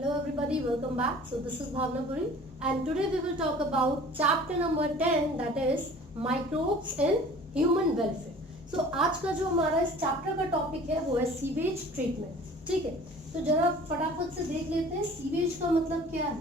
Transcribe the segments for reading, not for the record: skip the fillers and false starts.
Hello everybody, welcome back. So this is Bhavna Puri and today we will talk about chapter number 10 that is microbes in human welfare. So आज का जो हमारा इस chapter का topic है वो है सीवेज ट्रीटमेंट. ठीक है, तो जरा फटाफट से देख लेते हैं सीवेज का मतलब क्या है.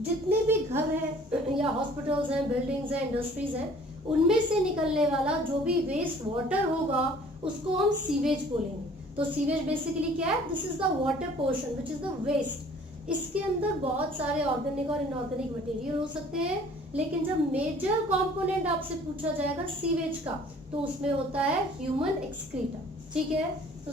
जितने भी घर हैं या हॉस्पिटल्स हैं, बिल्डिंग्स हैं, इंडस्ट्रीज हैं, उनमें से निकलने वाला जो भी वेस्ट वाटर होगा उसको हम सीवेज बोलेंगे. तो सीवेज बेसिकली क्या है? This is the water portion which is the waste. इसके अंदर बहुत सारे ऑर्गेनिक और इनऑर्गेनिक मटेरियल हो सकते हैं, लेकिन जब मेजर कंपोनेंट आपसे पूछा जाएगा सीवेज का तो उसमें होता है ह्यूमन एक्सक्रीटा. ठीक है, तो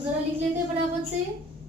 जरा लिख लेते हैं फटाफट से.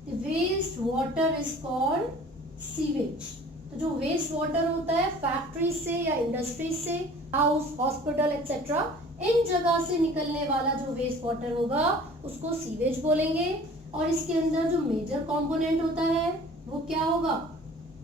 Waste water is called sewage. तो जो वेस्ट वाटर होता है फैक्ट्री से या इंडस्ट्री से, हाउस, हॉस्पिटल एक्सेट्रा, इन जगह से निकलने वाला जो वेस्ट वाटर होगा उसको सीवेज बोलेंगे. और इसके अंदर जो मेजर कंपोनेंट होता है वो क्या होगा?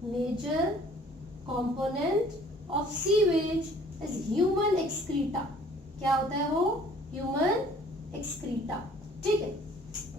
Major component of sewage is human excreta. क्या होता है वो? Human excreta. ठीक है,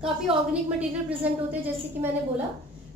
काफी ऑर्गेनिक मटेरियल प्रेजेंट होते हैं जैसे कि मैंने बोला.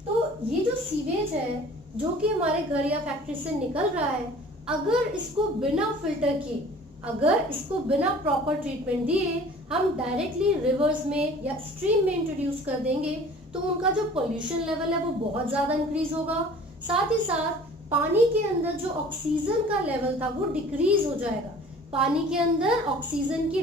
तो ये जो सीवेज है जो कि हमारे घर या फैक्ट्री से निकल रहा है, अगर इसको बिना फिल्टर किए, अगर इसको बिना प्रॉपर ट्रीटमेंट दिए हम डायरेक्टली रिवर्स में या स्ट्रीम में इंट्रोड्यूस कर देंगे तो उनका जो पोल्यूशन लेवल है वो बहुत ज्यादा इंक्रीज होगा. साथ ही साथ पानी के अंदर जो ऑक्सीजन का लेवल था वो डिक्रीज हो जाएगा. पानी के अंदर ऑक्सीजन की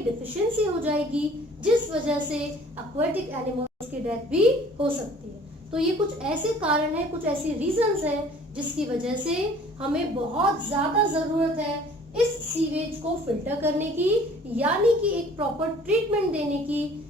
डिफिशियंसी हो जाएगी जिस वजह से एक्वेटिक एनिमल्स की डेथ भी हो सकती है. तो ये कुछ ऐसे कारण है, कुछ ऐसी रीजंस है जिसकी वजह से हमें बहुत ज्यादा जरूरत है इस सीवेज को फिल्टर करने की, यानी कि एक प्रॉपर ट्रीटमेंट देने की.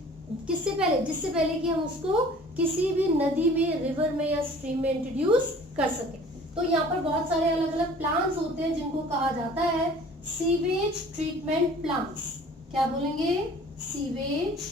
किससे पहले? जिससे पहले कि हम उसको किसी भी नदी में, रिवर में या स्ट्रीम में इंट्रोड्यूस कर सके. तो यहाँ पर बहुत सारे अलग अलग प्लांट्स होते हैं जिनको कहा जाता है सीवेज ट्रीटमेंट प्लांट्स. क्या बोलेंगे? Sewage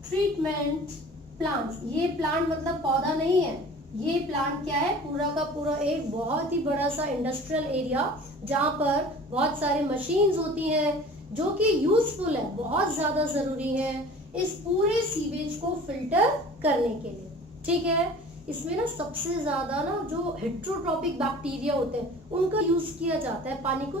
treatment plants. ये प्लांट मतलब पौधा नहीं है, ये प्लांट क्या है? पूरा का पूरा एक बहुत ही बड़ा सा इंडस्ट्रियल एरिया जहाँ पर बहुत सारे मशीन्स होती हैं जो कि यूजफुल है, बहुत ज्यादा जरूरी है इस पूरे सीवेज को फिल्टर करने के लिए. ठीक है, इसमें ना सबसे ज्यादा ना जो हेट्रोट्रॉपिक बैक्टीरिया होते हैं उनका यूज किया जाता है पानी को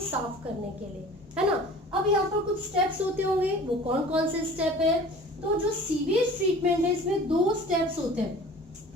साफ करने के लिए, है ना. अब यहाँ पर कुछ स्टेप्स होते होंगे, वो कौन कौन से स्टेप है? तो जो सीवेज ट्रीटमेंट है इसमें 2 स्टेप्स होते हैं.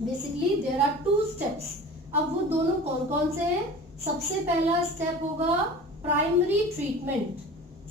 Basically there are 2 steps. अब वो दोनों कौन कौन से हैं? सबसे पहला स्टेप होगा प्राइमरी ट्रीटमेंट.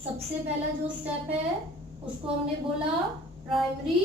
सबसे पहला जो स्टेप है उसको हमने बोला प्राइमरी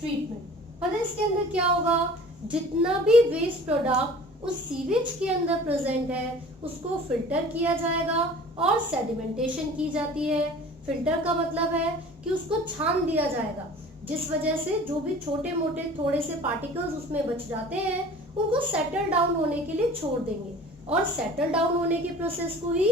ट्रीटमेंट. पता है इसके अंदर क्या होगा? जितना भी वेस्ट प्रोडक्ट उस सीवेज के अंदर प्रेजेंट है उसको फिल्टर किया जाएगा और सेडिमेंटेशन की जाती है. फिल्टर का मतलब है कि उसको छान दिया जाएगा, जिस वजह से जो भी छोटे मोटे थोड़े से पार्टिकल्स उसमें बच जाते हैं उनको सेटल डाउन होने के लिए छोड़ देंगे. और सेटल डाउन होने के प्रोसेस को ही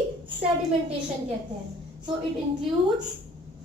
सेडिमेंटेशन कहते हैं. So it includes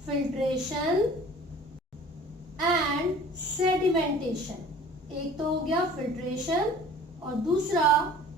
filtration and sedimentation. एक तो हो गया फिल्ट्रेशन और दूसरा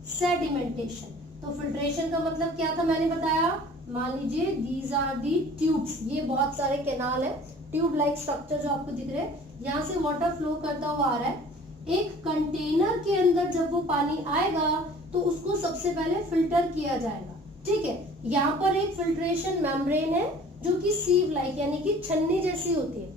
सेडिमेंटेशन. तो फिल्ट्रेशन का मतलब क्या था मैंने बताया. मान लीजिए दीज आर दी ट्यूब्स. ये बहुत सारे कैनाल है, ट्यूब लाइक स्ट्रक्चर जो आपको दिख रहे हैं. यहाँ से वाटर फ्लो करता हुआ आ रहा है. एक कंटेनर के अंदर जब वो पानी आएगा तो उसको सबसे पहले फिल्टर किया जाएगा. ठीक है, यहाँ पर एक फिल्ट्रेशन मेम्ब्रेन है जो कि सीव लाइक यानी कि छन्नी जैसी होती है.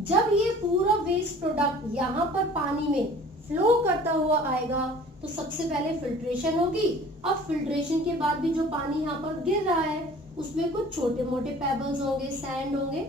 जब ये पूरा वेस्ट प्रोडक्ट यहाँ पर पानी में फ्लो करता हुआ आएगा तो सबसे पहले फिल्ट्रेशन होगी. अब फिल्ट्रेशन के बाद भी जो पानी यहाँ पर गिर रहा है उसमें कुछ छोटे मोटे पेबल्स होंगे, सैंड होंगे,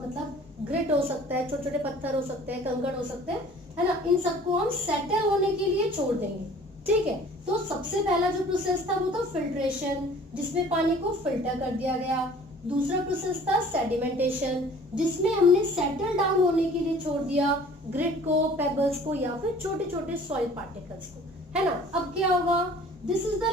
मतलब ग्रिट हो सकता है, छोटे छोटे पत्थर हो सकते हैं, कंकड़ हो सकते हैं, है ना. इन सबको हम सेटल होने के लिए छोड़ देंगे. ठीक है, तो सबसे पहला जो प्रोसेस था वो था फिल्ट्रेशन जिसमें पानी को फिल्टर कर दिया गया. दूसरा प्रोसेस था सेडिमेंटेशन जिसमें हमने सेटल डाउन होने के लिए छोड़ दिया ग्रिट को, पेबल्स को या फिर छोटे छोटे सॉइल पार्टिकल्स को, है ना. अब क्या होगा? This is the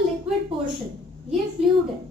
liquid portion. ये फ्लूइड है,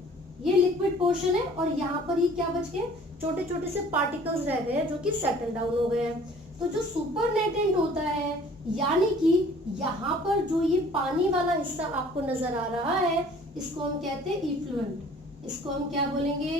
ये लिक्विड पोर्शन है और यहाँ पर ये क्या बच गए? छोटे छोटे से पार्टिकल्स रह गए जो कि सेटल डाउन हो गए हैं. तो जो सुपरनेटेंट होता है, यानी कि यहाँ पर जो ये पानी वाला हिस्सा आपको नजर आ रहा है, इसको हम कहते हैं इफ्लुएंट. इसको हम क्या बोलेंगे?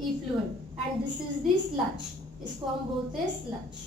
Effluent. And this is the sludge. इसको हम बोलते हैं स्लज.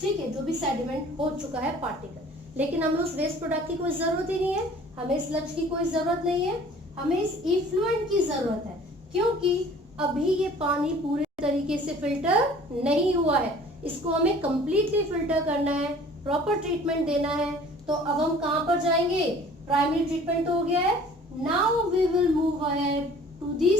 ठीक है, जो भी सेडिमेंट हो चुका है पार्टिकल. लेकिन हमें उस वेस्ट प्रोडक्ट की कोई जरूरत ही नहीं है, हमें स्लज की कोई जरूरत नहीं है, हमें इस इफ्लुएंट की जरूरत है, क्योंकि अभी ये पानी पूरे तरीके से फिल्टर नहीं हुआ है, इसको हमें कंप्लीटली फिल्टर करना है, प्रॉपर ट्रीटमेंट देना है। तो अब हम कहां पर जाएंगे, प्राइमरी ट्रीटमेंट हो गया है, now we will move ahead to the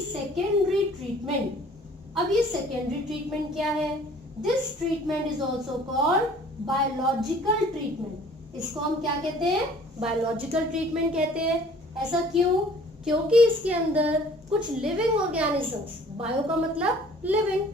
secondary treatment. अब ये सेकेंडरी ट्रीटमेंट क्या है, this treatment is also called biological treatment. इसको हम क्या कहते हैं, बायोलॉजिकल ट्रीटमेंट कहते हैं। ऐसा क्यों, क्योंकि इसके अंदर कुछ लिविंग ऑर्गेनिजम्स, बायो का मतलब लिविंग,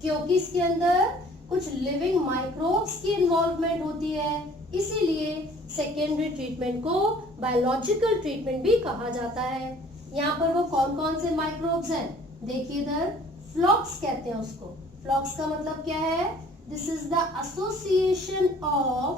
क्योंकि इसके अंदर कुछ लिविंग माइक्रोब्स की इन्वॉल्वमेंट होती है, इसीलिए सेकेंडरी ट्रीटमेंट को बायोलॉजिकल ट्रीटमेंट भी कहा जाता है। यहाँ पर वो कौन कौन से माइक्रोब्स हैं, देखिए इधर, फ्लॉक्स कहते हैं उसको। फ्लॉक्स का मतलब क्या है, this is the association of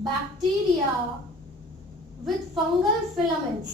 bacteria with fungal filaments,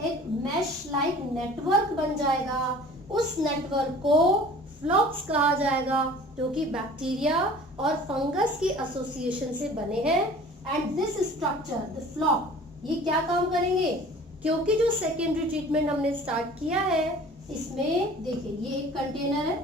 एक मैश लाइक नेटवर्क बन जाएगा, उस नेटवर्क को फ्लॉक्स कहा जाएगा, जो कि बैक्टीरिया और फंगस की एसोसिएशन से बने हैं। And this structure, the floc, ये क्या काम करेंगे, क्योंकि जो सेकेंडरी ट्रीटमेंट हमने स्टार्ट किया है, इसमें देखिए ये एक कंटेनर है,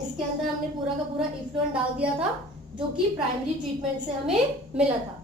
इसके अंदर हमने पूरा का पूरा इफ्लुएंट डाल दिया था, जो कि प्राइमरी ट्रीटमेंट से हमें मिला था।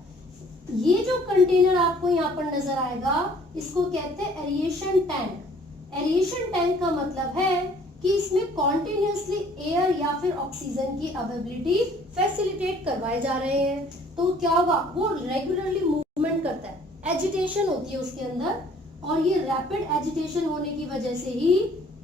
ये जो कंटेनर आपको यहाँ पर नजर आएगा, इसको कहते हैं एरिएशन टैंक। एरिएशन टैंक का मतलब है कि इसमें कॉन्टिन्यूसली एयर या फिर ऑक्सीजन की अवेलेबिलिटी फैसिलिटेट करवाए जा रहे हैं। तो क्या होगा, वो रेगुलरली मूवमेंट करता है, एजिटेशन होती है उसके अंदर, और ये रैपिड एजिटेशन होने की वजह से ही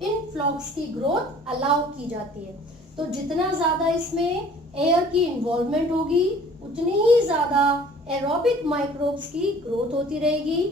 इन फ्लॉक्स की ग्रोथ अलाउ की जाती है। तो जितना ज्यादा इसमें एयर की इन्वॉल्वमेंट होगी, उतनी ही ज्यादा एरोबिक माइक्रोब्स की ग्रोथ होती रहेगी,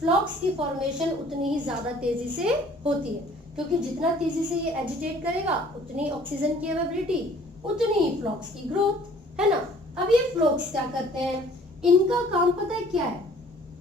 फ्लॉक्स की फॉर्मेशन उतनी ही ज्यादा तेजी से होती है, क्योंकि जितना तेजी से ये एजिटेट करेगा, उतनी ऑक्सीजन की अवेलेबिलिटी, उतनी ही फ्लॉक्स की ग्रोथ, है ना। अब ये फ्लॉक्स क्या करते हैं, इनका काम पता है क्या है,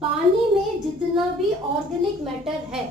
पानी में जितना भी ऑर्गेनिक मैटर है,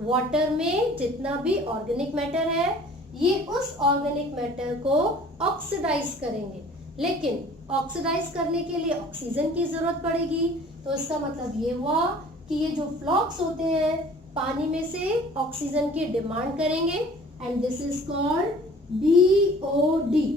वाटर में जितना भी ऑर्गेनिक मैटर है, ये उस ऑर्गेनिक मैटर को ऑक्सीडाइज करेंगे, लेकिन ऑक्सीडाइज करने के लिए ऑक्सीजन की जरूरत पड़ेगी। तो इसका मतलब ये हुआ कि ये जो फ्लॉक्स होते हैं, पानी में से ऑक्सीजन की डिमांड करेंगे, and this is called BOD,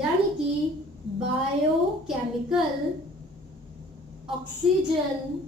यानी कि biochemical oxygen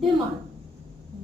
demand.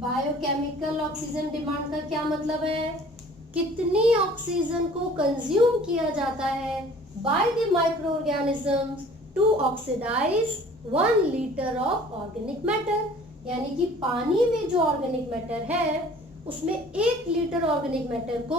Biochemical oxygen demand का क्या मतलब है, कितनी ऑक्सीजन को कंज्यूम किया जाता है by the microorganisms to oxidise 1 litre of organic matter. यानी कि पानी में जो ऑर्गेनिक मैटर है, उसमें 1 लीटर ऑर्गेनिक मैटर को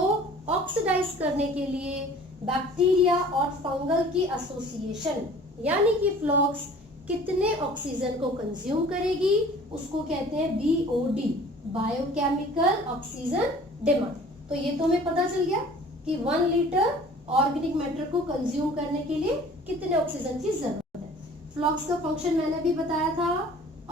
ऑक्सीडाइज करने के लिए बैक्टीरिया और फंगल की एसोसिएशन, यानी कि फ्लॉक्स, कितने ऑक्सीजन को कंज्यूम करेगी, उसको कहते हैं बीओडी, बायोकेमिकल ऑक्सीजन डिमांड। तो ये तो हमें पता चल गया कि 1 लीटर ऑर्गेनिक मैटर को कंज्यूम करने के लिए कितने ऑक्सीजन की जरूरत है। फ्लॉक्स का फंक्शन मैंने भी बताया था,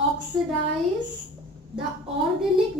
oxidise the organic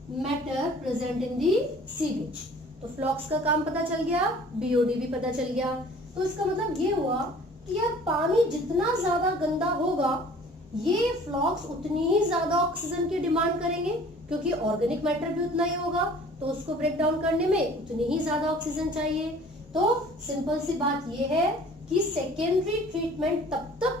matter present in the sewage. तो फ्लॉक्स का काम पता चल गया, बीओडी भी पता चल गया। तो इसका मतलब ये हुआ कि यार पानी जितना ज्यादा गंदा होगा, ये फ्लॉक्स उतनी ही ज्यादा ऑक्सीजन की डिमांड करेंगे, क्योंकि ऑर्गेनिक मैटर भी उतना ही होगा, तो उसको ब्रेक डाउन करने में उतनी ही ज्यादा ऑक्सीजन चाहिए। तो सिंपल सी बात ये है कि सेकेंडरी ट्रीटमेंट तब तक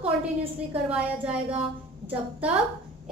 कॉन्टिन्यूसली करवाया जाएगा जब तक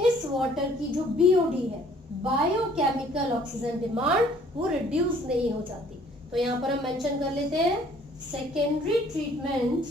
इस वाटर की जो बीओडी है, बायोकेमिकल ऑक्सीजन डिमांड, वो रिड्यूस नहीं हो जाती। तो यहाँ पर हम मेंशन कर लेते हैं, secondary treatment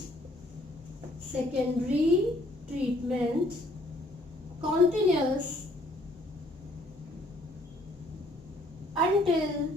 continues until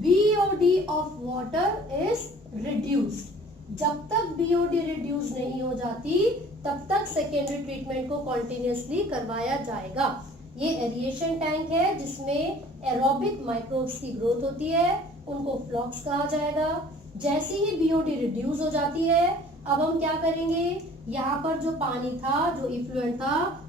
BOD of water is reduced। जब तक BOD रिड्यूस नहीं हो जाती, तब तक सेकेंडरी ट्रीटमेंट को कॉन्टिन्यूसली करवाया जाएगा। ये एरिएशन टैंक है, जिसमें एरोबिक माइक्रोब्स की ग्रोथ होती है, उनको फ्लॉक्स कहा जाएगा। जैसे ही BOD रिड्यूस हो जाती है, अब हम क्या करेंगे, यहाँ पर जो पानी था, जो इफ्लुएंट था,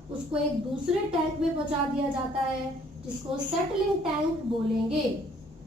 उसको एक दूसरे टैंक में पहुंचा दिया जाता है, जिसको सेटलिंग टैंक बोलेंगे।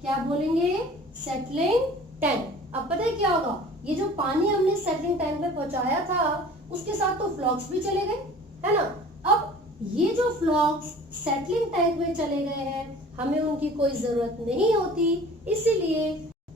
क्या बोलेंगे? Settling tank. अब पता है क्या होगा, ये जो पानी हमने सेटलिंग टैंक में पहुंचाया था उसके साथ तो फ्लॉक्स भी चले गए, है ना। अब ये जो फ्लॉक्स सेटलिंग टैंक में चले गए हैं, हमें उनकी कोई जरूरत नहीं होती, इसीलिए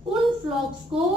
उन फ्लॉक्स को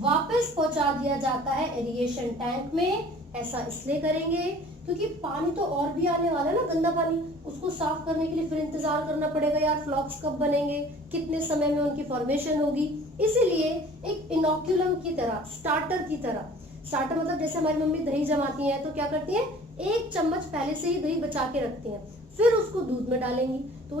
वापस पहुंचा दिया जाता है एरिएशन टैंक में। ऐसा इसलिए करेंगे क्योंकि पानी तो और भी आने वाला है ना, गंदा पानी, उसको साफ करने के लिए फिर इंतजार करना पड़ेगा यार, फ्लॉक्स कब बनेंगे, कितने समय में उनकी फॉर्मेशन होगी। इसीलिए एक इनोक्यूलम की तरह, स्टार्टर की तरह, स्टार्टर मतलब जैसे हमारी मम्मी दही जमाती हैं तो क्या करती हैं, 1 चम्मच पहले से ही दही बचा के रखती हैं, फिर उसको दूध में डालेंगी। तो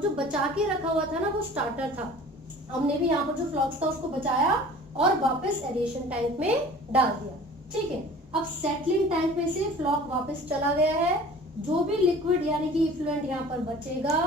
जो बचा के रखा हुआ था ना वो स्टार्टर था, हमने भी यहाँ पर जो फ्लॉक्स था उसको बचाया और वापस एरिएशन टैंक में डाल दिया। ठीक है, अब सेटलिंग टैंक में से फ्लॉक वापस चला गया है, जो भी लिक्विड यानी कि इफ्लुएंट यहाँ पर बचेगा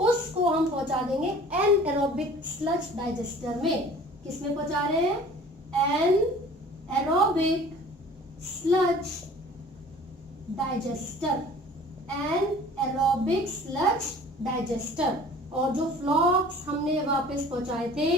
उसको हम पहुंचा देंगे एनएरोबिक स्लज डाइजेस्टर में। किसमें पहुंचा रहे हैं? Anaerobic sludge digester, anaerobic sludge digester. और जो फ्लॉक्स हमने वापस पहुंचाए थे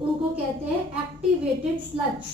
उनको कहते हैं एक्टिवेटेड स्लज,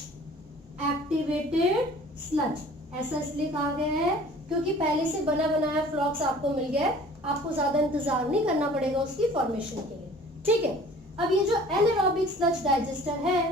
एक्टिवेटेड स्लज। ऐसा इसलिए कहा गया है क्योंकि पहले से बना बनाया फ्लॉक्स आपको मिल गया है, आपको ज्यादा इंतजार नहीं करना पड़ेगा उसकी फॉर्मेशन के लिए। ठीक है, अब ये जो एनारोबिक स्लज डाइजेस्टर है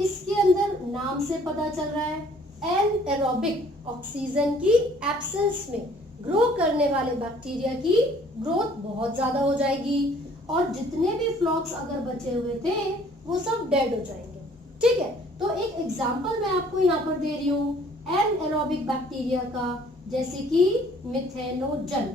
इसके अंदर नाम से पता चल रहा है एनारोबिक, ऑक्सीजन की एब्सेंस में ग्रो करने वाले बैक्टीरिया की ग्रोथ बहुत ज्यादा हो जाएगी और जितने भी फ्लॉक्स अगर बचे हुए थे वो सब डेड हो जाएंगे। ठीक है, तो एक एग्जांपल मैं आपको यहाँ पर दे रही हूँ एनएरोबिक बैक्टीरिया का, जैसे कि मिथेनोजन।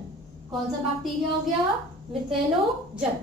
कौन सा बैक्टीरिया हो गया? मिथेनोजन।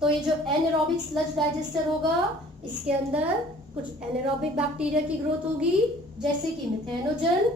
तो ये जो एनएरोबिक स्लज डाइजेस्टर होगा इसके अंदर कुछ एनएरोबिक बैक्टीरिया की ग्रोथ होगी जैसे कि मिथेनोजन,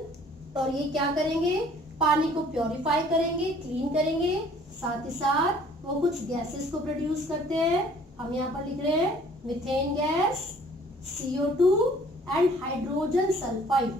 और ये क्या करेंगे? पानी को प्योरीफाई करेंगे, क्लीन करेंगे, साथ ही साथ वो कुछ गैसेस को प्रोड्यूस करते हैं। हम यहाँ पर लिख रहे हैं methane gas, CO2 and hydrogen sulphide,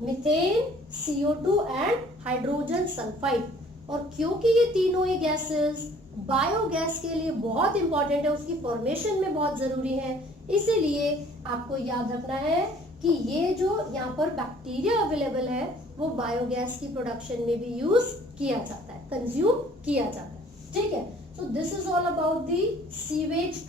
methane, CO2 and hydrogen sulphide. और क्योंकि ये तीनों ही गैसेस बायोगैस के लिए बहुत इंपॉर्टेंट है, उसकी फॉर्मेशन में बहुत जरूरी है, इसीलिए आपको याद रखना है कि ये जो यहाँ पर बैक्टीरिया अवेलेबल है वो बायोगैस की प्रोडक्शन में भी यूज किया जाता है, कंज्यूम किया जाता है। ठीक है, so this is all about the sewage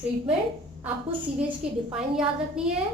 treatment. आपको सीवेज की डिफाइन याद रखनी है।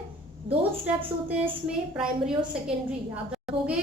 2 स्टेप्स होते हैं इसमें, प्राइमरी और सेकेंडरी, याद रखोगे।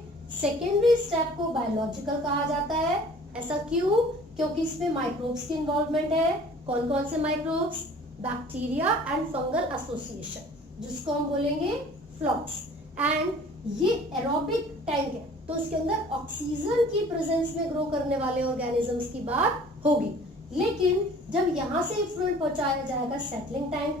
सेकेंडरी स्टेप को बायोलॉजिकल कहा जाता है। ऐसा क्यों? क्योंकि इसमें माइक्रोब्स की इन्वॉल्वमेंट है। कौन कौन से microbes? Bacteria and fungal association, जिसको हम बोलेंगे फ्लॉक्स। एंड ये एरोबिक टैंक है तो इसके अंदर ऑक्सीजन की प्रेजेंस में ग्रो करने वाले ऑर्गेनिजम्स की बात होगी। लेकिन जब यहाँ से इफ्लुएंट पहुंचाया जाएगा सेटलिंग टैंक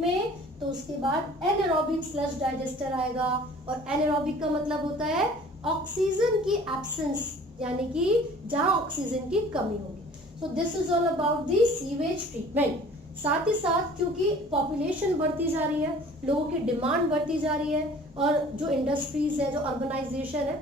में तो उसके बाद एनारोबिक स्लज डाइजेस्टर आएगा, और एनारोबिक का मतलब होता है ऑक्सीजन की एब्सेंस, यानी कि जहां ऑक्सीजन की कमी होगी। So this is all about the sewage treatment. साथ ही साथ क्योंकि पॉपुलेशन बढ़ती जा रही है, लोगों की डिमांड बढ़ती जा रही है, और जो इंडस्ट्रीज है, जो अर्बनाइजेशन है,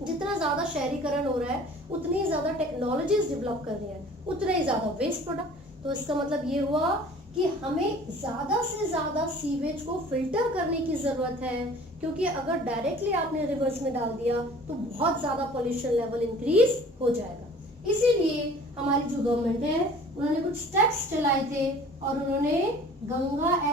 जितना ज्यादा शहरीकरण हो रहा है उतनी ही ज्यादा टेक्नोलॉजीज डेवलप कर रही है, उतना ही ज्यादा वेस्ट प्रोडक्ट। तो इसका मतलब ये हुआ कि हमें ज्यादा से ज्यादा सीवेज को फिल्टर करने की जरूरत है, क्योंकि अगर डायरेक्टली आपने रिवर्स में डाल दिया तो बहुत ज्यादा पॉल्यूशन लेवल इंक्रीज हो जाएगा। इसीलिए हमारी जो गवर्नमेंट है उन्होंने कुछ स्टेप्स चलाए थे, और उन्होंने Ganga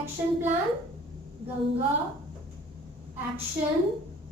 action plan, Ganga action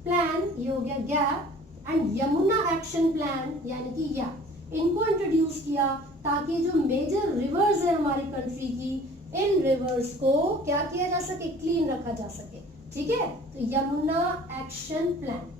plan, ये हो गया gap, and Yamuna action plan यानी कि या, इनको इंट्रोड्यूस किया ताकि जो मेजर रिवर्स है हमारी कंट्री की, इन रिवर्स को क्या किया जा सके? क्लीन रखा जा सके। ठीक है, तो Yamuna action plan.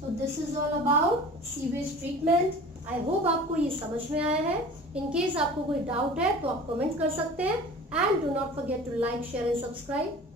So this is all about sewage treatment. I hope आपको ये समझ में आया है। इन केस आपको कोई डाउट है तो आप कमेंट कर सकते हैं, and do not forget to like, share and subscribe.